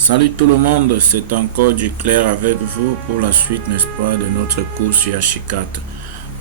Salut tout le monde, c'est encore du clair avec vous pour la suite, n'est-ce pas, de notre cours sur Archicad.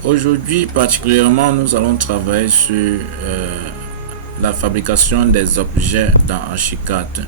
Aujourd'hui, particulièrement, nous allons travailler sur la fabrication des objets dans Archicad.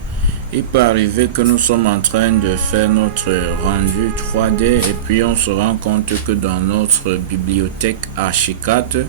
Il peut arriver que nous sommes en train de faire notre rendu 3D et puis on se rend compte que dans notre bibliothèque Archicad,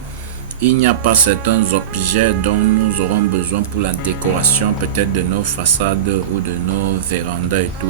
il n'y a pas certains objets dont nous aurons besoin pour la décoration peut-être de nos façades ou de nos vérandas et tout.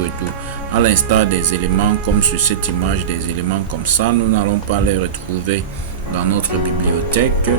À l'instar des éléments comme sur cette image, des éléments comme ça, nous n'allons pas les retrouver dans notre bibliothèque,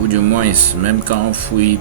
ou du moins même quand on fouille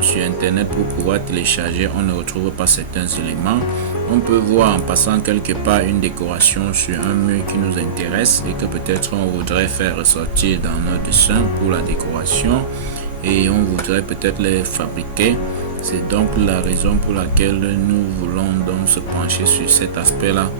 sur internet pour pouvoir télécharger, on ne retrouve pas certains éléments. On peut voir en passant quelque part une décoration sur un mur qui nous intéresse et que peut-être on voudrait faire ressortir dans notre dessin pour la décoration et on voudrait peut-être les fabriquer. C'est donc la raison pour laquelle nous voulons donc se pencher sur cet aspect-là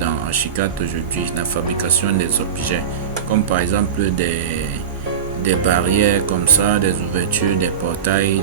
dans Archicad aujourd'hui, la fabrication des objets, comme par exemple des barrières comme ça, des ouvertures, des portails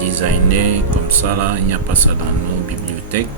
designés comme ça. Là, il n'y a pas ça dans nos bibliothèques.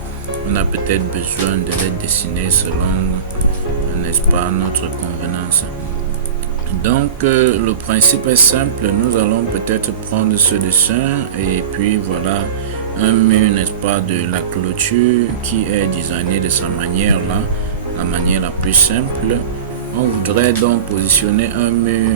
On a peut-être besoin de les dessiner selon, n'est-ce pas, notre convenance. Donc, le principe est simple. Nous allons peut-être prendre ce dessin et puis voilà un mur, n'est-ce pas, de la clôture qui est designé de sa manière là, la manière la plus simple. On voudrait donc positionner un mur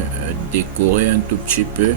décoré un tout petit peu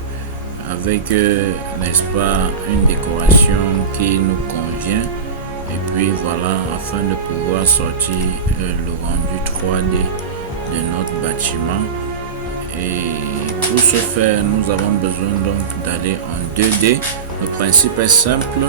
avec, n'est-ce pas, une décoration qui nous convient. Et puis voilà, afin de pouvoir sortir le rendu 3D de notre bâtiment. Et pour ce faire, nous avons besoin donc d'aller en 2D. Le principe est simple.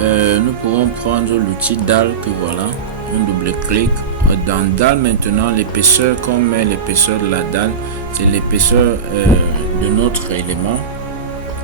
Nous pourrons prendre l'outil dalle que voilà, un double-clic. Dans dalle maintenant, l'épaisseur qu'on met, l'épaisseur de la dalle, c'est l'épaisseur de notre élément.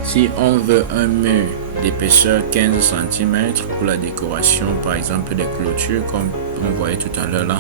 Si on veut un mur d'épaisseur 15 cm pour la décoration, par exemple des clôtures comme on voyait tout à l'heure là,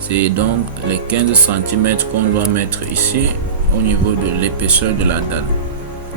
c'est donc les 15 cm qu'on doit mettre ici au niveau de l'épaisseur de la dalle.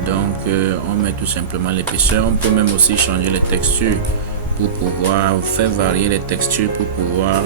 Donc on met tout simplement l'épaisseur. On peut même aussi changer les textures pour pouvoir faire varier les textures pour pouvoir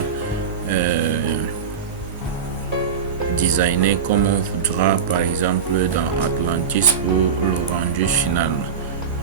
designer comme on voudra, par exemple dans Atlantis ou le rendu final.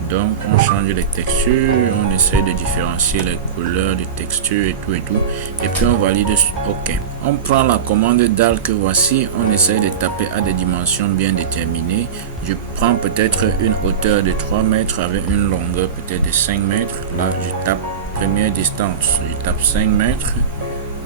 Donc on change les textures, on essaie de différencier les couleurs de textures et tout et puis on valide. OK, on prend la commande dalle que voici, on essaie de taper à des dimensions bien déterminées. Je prends peut-être une hauteur de 3 mètres avec une longueur peut-être de 5 mètres. Là je tape première distance, je tape 5 mètres.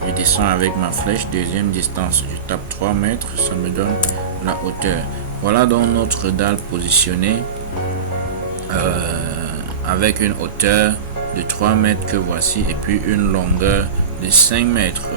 Je descends avec ma flèche, deuxième distance, je tape 3 mètres, ça me donne la hauteur. Voilà donc notre dalle positionnée avec une hauteur de 3 mètres que voici et puis une longueur de 5 mètres.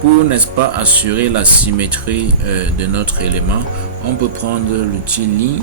Pour, n'est-ce pas, assurer la symétrie de notre élément, on peut prendre l'outil ligne,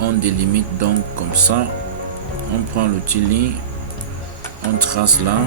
on délimite donc comme ça, on prend l'outil ligne, on trace là.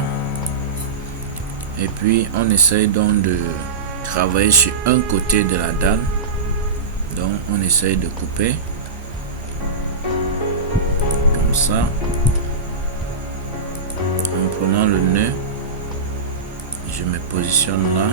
Et puis on essaye donc de travailler sur un côté de la dalle. Donc on essaye de couper comme ça en prenant le nœud. Je me positionne là.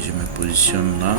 Je me positionne là.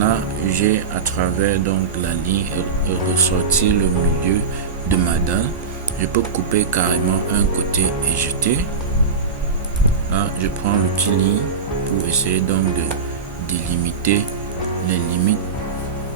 Là j'ai à travers donc la ligne ressorti le milieu de ma dalle. Je peux couper carrément un côté et jeter. Là, je prends l'outil ligne pour essayer donc de délimiter les limites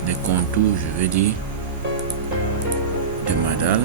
des contours, je veux dire, de ma dalle.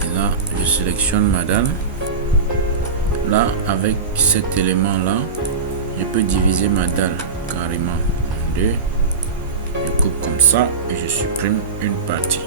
Et là, je sélectionne ma dalle. Là, avec cet élément-là, je peux diviser ma dalle carrément en deux. Je coupe comme ça et je supprime une partie.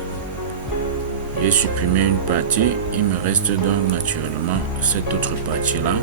J'ai supprimé une partie, il me reste donc naturellement cette autre partie là.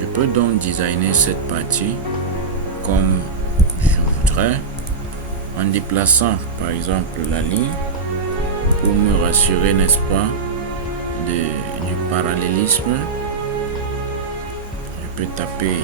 Je peux donc designer cette partie comme je voudrais en déplaçant par exemple la ligne pour me rassurer, n'est-ce pas, du parallélisme. Je peux taper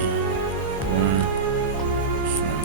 point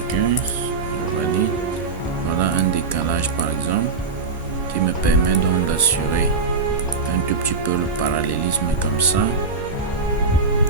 75, je valide. Voilà un décalage par exemple. qui me permet donc d'assurer un tout petit peu le parallélisme comme ça.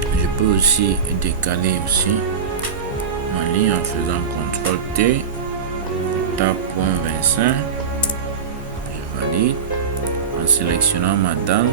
Je peux aussi décaler aussi ma ligne en faisant CTRL T, tape point 25, je valide. En sélectionnant ma dalle,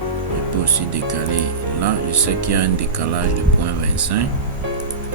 je peux aussi décaler là. Je sais qu'il y a un décalage de point 25,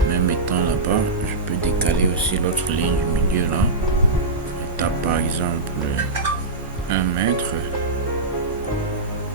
même étant là-bas, je peux décaler aussi l'autre ligne du milieu là. Je tape par exemple 1 mètre,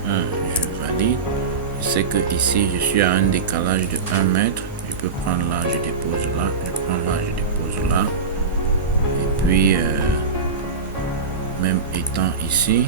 1, je valide. Je sais que ici je suis à un décalage de 1 mètre. Je peux prendre là, je dépose là, je prends là, je dépose là. Et puis même étant ici,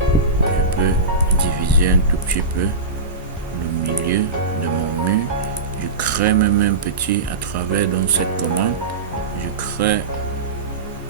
je peux diviser un tout petit peu le milieu de mon mur. Je crée même un petit à travers donc cette commande. Je crée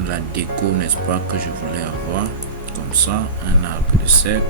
la déco, n'est-ce pas, que je voulais avoir, comme ça, un arc de cercle.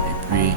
Et puis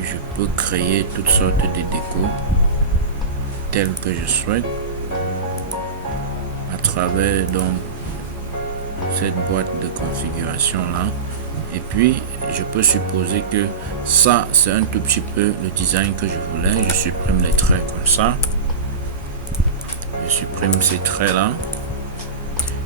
je peux créer toutes sortes de décos telles que je souhaite à travers donc cette boîte de configuration là. Et puis je peux supposer que ça c'est un tout petit peu le design que je voulais. Je supprime les traits comme ça, je supprime ces traits là,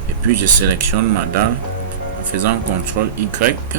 et puis je sélectionne ma dalle en faisant CTRL Y,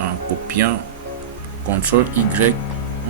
en copiant CTRL Y,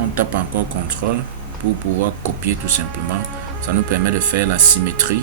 on tape encore CTRL pour pouvoir copier tout simplement. Ça nous permet de faire la symétrie,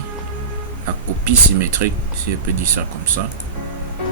la copie symétrique, si je peux dire ça comme ça.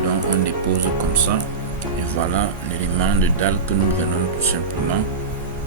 Donc on dépose comme ça, et voilà l'élément de dalle que nous venons tout simplement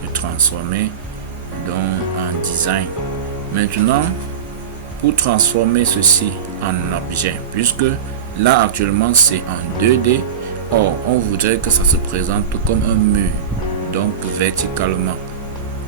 de transformer donc en design. Maintenant, pour transformer ceci en objet, puisque là actuellement c'est en 2D, or on voudrait que ça se présente comme un mur, donc verticalement.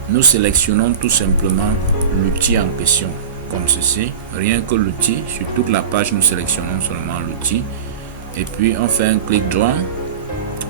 Nous sélectionnons tout simplement l'outil en question, comme ceci, rien que l'outil. Sur toute la page, nous sélectionnons seulement l'outil. Et puis on fait un clic droit,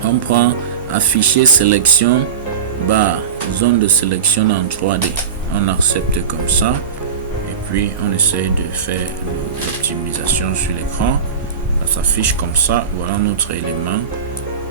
on prend afficher sélection barre zone de sélection en 3D, on accepte comme ça, et puis on essaie de faire l'optimisation sur l'écran. Ça s'affiche comme ça. Voilà notre élément,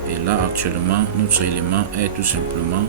et là actuellement notre élément est tout simplement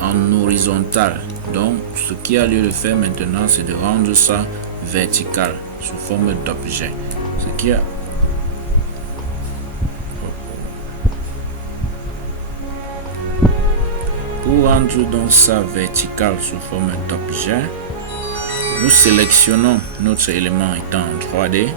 en horizontal. Donc ce qui a lieu de faire maintenant, c'est de rendre ça vertical sous forme d'objet. Ce qui a Pour rendre donc ça vertical sous forme d'objet, nous sélectionnons notre élément étant en 3D.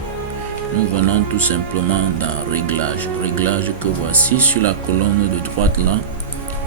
Nous venons tout simplement dans réglage. Réglage que voici sur la colonne de droite là.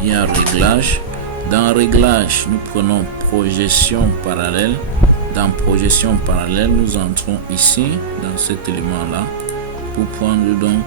Il y a réglage. Dans réglage, nous prenons projection parallèle. Dans projection parallèle, nous entrons ici dans cet élément là pour prendre donc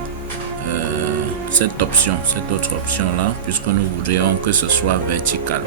cette option, cette autre option là, puisque nous voudrions que ce soit vertical.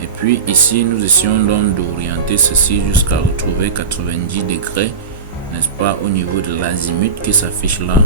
Et puis ici nous essayons donc d'orienter ceci jusqu'à retrouver 90 degrés, n'est-ce pas, au niveau de l'azimut qui s'affiche là.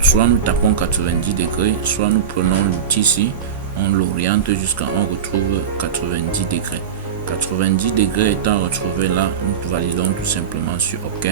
Soit nous tapons 90 degrés, soit nous prenons l'outil ici, on l'oriente jusqu'à on retrouve 90 degrés. 90 degrés étant retrouvé là, nous validons tout simplement sur OK.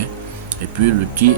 Et puis l'outil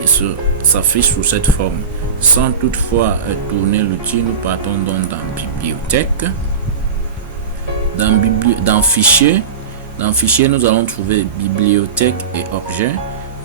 s'affiche sous cette forme. Sans toutefois tourner l'outil, nous partons donc dans bibliothèque. Dans fichier, nous allons trouver bibliothèque et objet.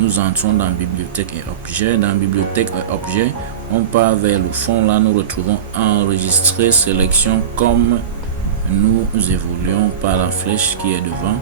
Nous entrons dans bibliothèque et objet. Dans bibliothèque et objet, on part vers le fond. Là, nous retrouvons enregistrer sélection. Comme nous évoluons par la flèche qui est devant,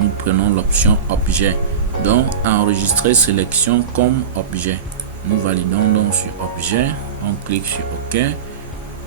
nous prenons l'option objet. Donc enregistrer sélection comme objet. Nous validons donc sur objet, on clique sur OK,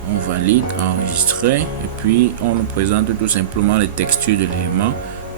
on valide, enregistrer, et puis on nous présente tout simplement les textures de l'élément.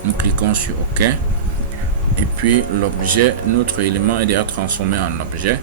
Nous cliquons sur OK, et puis l'objet, notre élément est déjà transformé en objet.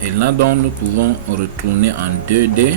Et là donc nous pouvons retourner en 2D.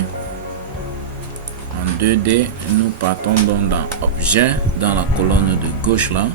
En 2D, nous partons donc dans objet, dans la colonne de gauche là,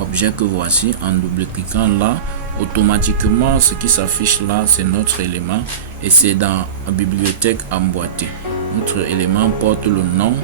objet que voici. En double-cliquant là, automatiquement ce qui s'affiche là, c'est notre élément, et c'est dans la bibliothèque emboîtée. Notre élément porte le nom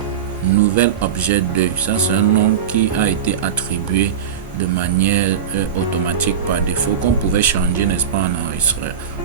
nouvel objet 2. Ça c'est un nom qui a été attribué de manière automatique par défaut qu'on pouvait changer, n'est-ce pas,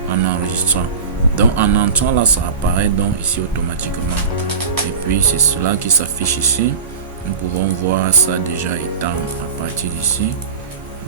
en enregistrant. Donc en entrant là, ça apparaît donc ici automatiquement. Et puis c'est cela qui s'affiche ici. Nous pouvons voir ça déjà étant à partir d'ici.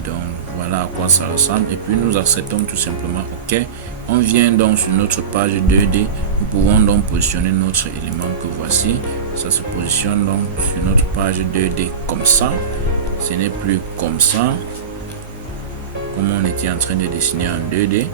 Donc voilà à quoi ça ressemble. Et puis nous acceptons tout simplement OK. On vient donc sur notre page 2D. Nous pouvons donc positionner notre élément que voici. Ça se positionne donc sur notre page 2D comme ça. Ce n'est plus comme ça, comme on était en train de dessiner en 2D.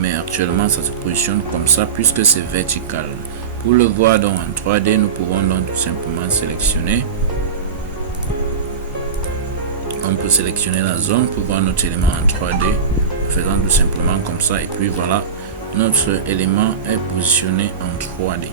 Mais actuellement ça se positionne comme ça puisque c'est vertical. Pour le voir donc en 3D, nous pouvons donc tout simplement sélectionner. On peut sélectionner la zone pour voir notre élément en 3D, faisant tout simplement comme ça. Et puis voilà, notre élément est positionné en 3D.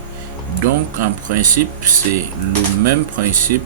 Donc en principe, c'est le même principe,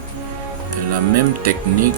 la même technique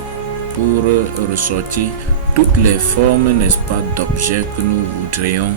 pour ressortir toutes les formes, n'est-ce pas, d'objets que nous voudrions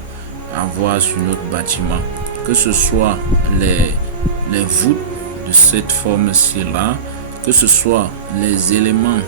avoir sur notre bâtiment. Que ce soit les voûtes de cette forme-ci là, que ce soit les éléments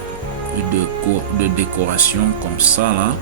de décoration comme ça là,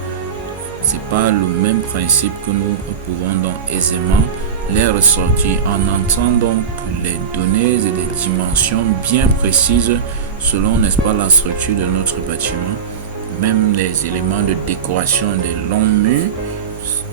c'est pas le même principe que nous pouvons donc aisément les ressortir en entrant donc les données et les dimensions bien précises selon, n'est-ce pas, la structure de notre bâtiment. Même les éléments de décoration des longs murs,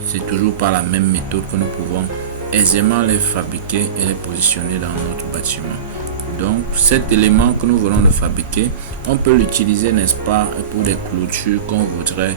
c'est toujours par la même méthode que nous pouvons aisément les fabriquer et les positionner dans notre bâtiment. Donc cet élément que nous venons de fabriquer, on peut l'utiliser, n'est-ce pas, pour des clôtures qu'on voudrait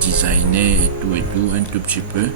designer et tout un tout petit peu.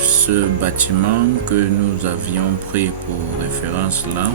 Ce bâtiment que nous avions pris pour référence là,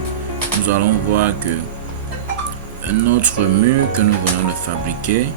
nous allons voir que notre mur que nous venons de fabriquer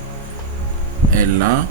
est là,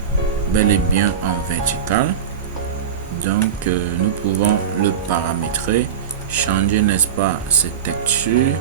bel et bien en vertical. Donc nous pouvons le paramétrer, changer, n'est-ce pas, cette texture,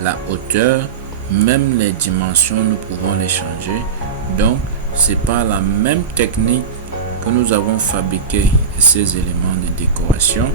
la hauteur, même les dimensions, nous pouvons les changer. Donc c'est pas la même technique que nous avons fabriqué ces éléments de décoration,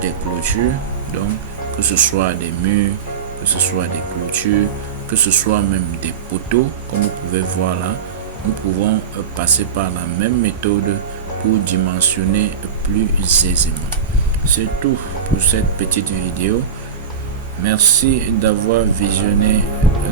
des clôtures, donc que ce soit des murs, que ce soit des clôtures, que ce soit même des poteaux, comme vous pouvez voir là. Nous pouvons passer par la même méthode pour dimensionner plus aisément. C'est tout pour cette petite vidéo. Merci d'avoir visionné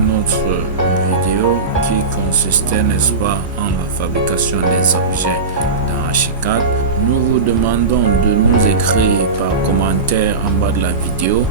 notre vidéo qui consistait, n'est-ce pas, en la fabrication des objets dans Archicad. Nous vous demandons de nous écrire par commentaire en bas de la vidéo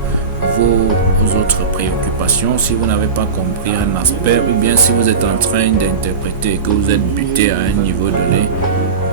vos autres préoccupations. Si vous n'avez pas compris un aspect, ou bien si vous êtes en train d'interpréter et que vous êtes buté à un niveau donné,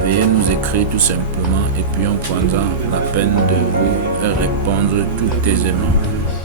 veuillez nous écrire tout simplement et puis on prendra la peine de vous répondre tout aisément.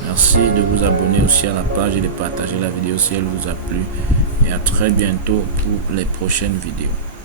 Merci de vous abonner aussi à la page et de partager la vidéo si elle vous a plu. Et à très bientôt pour les prochaines vidéos.